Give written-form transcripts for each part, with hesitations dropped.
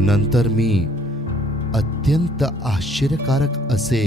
नंतर मी अत्यंत आश्चर्यकारक असे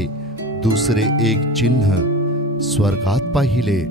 दुसरे एक चिन्ह स्वर्गात पाहिले.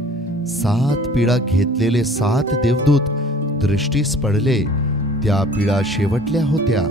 7 पिढा घेतलेले 7 देवदूत दृष्टीस पडले. त्या पिढा शेवटल्या होत्या,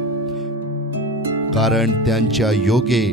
कारण त्यांच्या योगे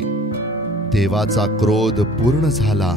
देवाचा क्रोध पूर्ण झाला.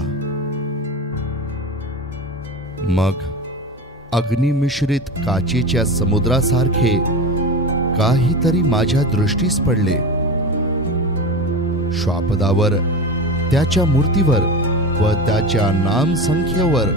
मग अग्निमिश्रित काचेच्या समुद्रासारखे काहीतरी माझ्या दृष्टीस पडले. श्वापदावर, त्याच्या मूर्तीवर व त्याच्या नामसंख्येवर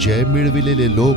जय मिळविलेले लोक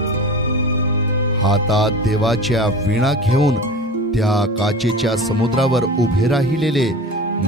हातात देवाच्या वीणा घेऊन त्या काचेच्या समुद्रावर उभे राहिलेले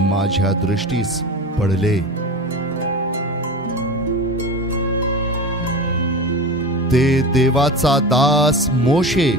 माझ्या दृष्टीस पडले. ते देवाचा दास मोशे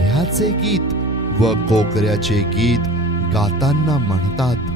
ह्याचे गीत व कोकऱ्याचे गीत गाताना म्हणतात.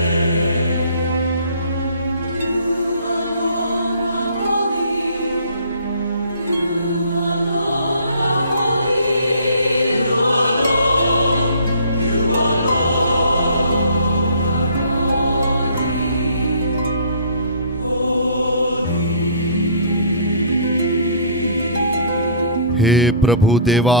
हे प्रभु देवा,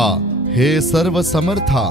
हे सर्व समर्था,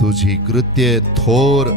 तुझी कृत्ये थोर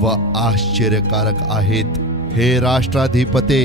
व आश्चर्यकारक आहेत. हे राष्ट्राधिपते,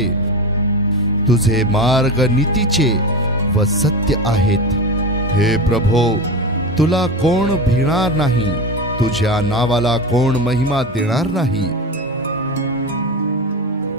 तुझे मार्ग नीतीचे व सत्य आहेत. हे प्रभो, तुला कोण भिणार नाही, तुझ्या नावाला कोण महिमा देणार नाही,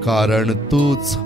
कारण तूच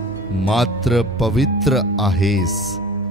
मात्र पवित्र आहेस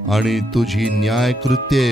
आणि तुझी न्यायकृत्ये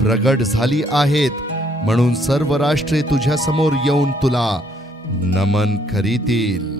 प्रगट झाली आहेत. म्हणून सर्व राष्ट्रे तुझ्या समोर येऊन तुला नमन करीतील.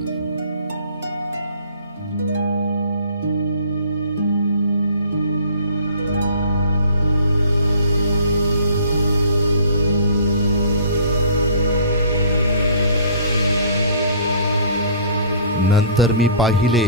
नंतर मी पाहिले,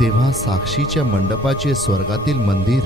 तेव्हा साक्षीच्या मंडपाचे स्वर्गातील मंदिर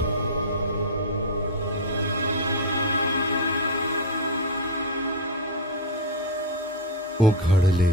उघडले.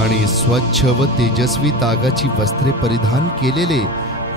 आणि स्वच्छ व तेजस्वी तागाची वस्त्रे परिधान केलेले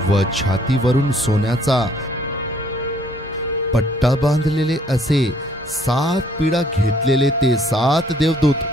व छातीवरून सोन्याचा पट्टा बांधलेले असे 7 पिढा घेतलेले ते 7 देवदूत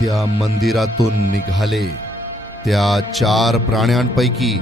त्या मंदिरातून निघाले. त्या 4 प्राण्यांपैकी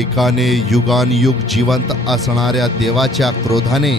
एकाने युगानयुग जिवंत असणाऱ्या देवाच्या क्रोधाने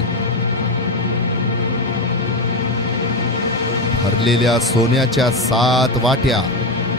भरलेल्या सोन्याच्या 7 वाट्या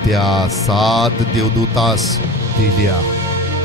त्या 7 देवदूतास दिल्या.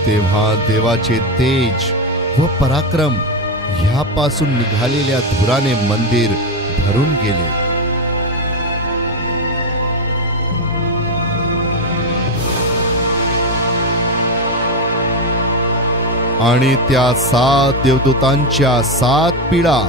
तेव्हा देवाचे तेज व पराक्रम ह्यापासून निघालेल्या धुराने मंदिर भरून गेले. आणि त्या 7 देवदूतांच्या 7 पिढा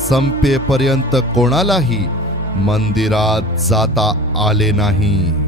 संपेपर्यंत कोणालाही मंदिरात जाता आले नाही.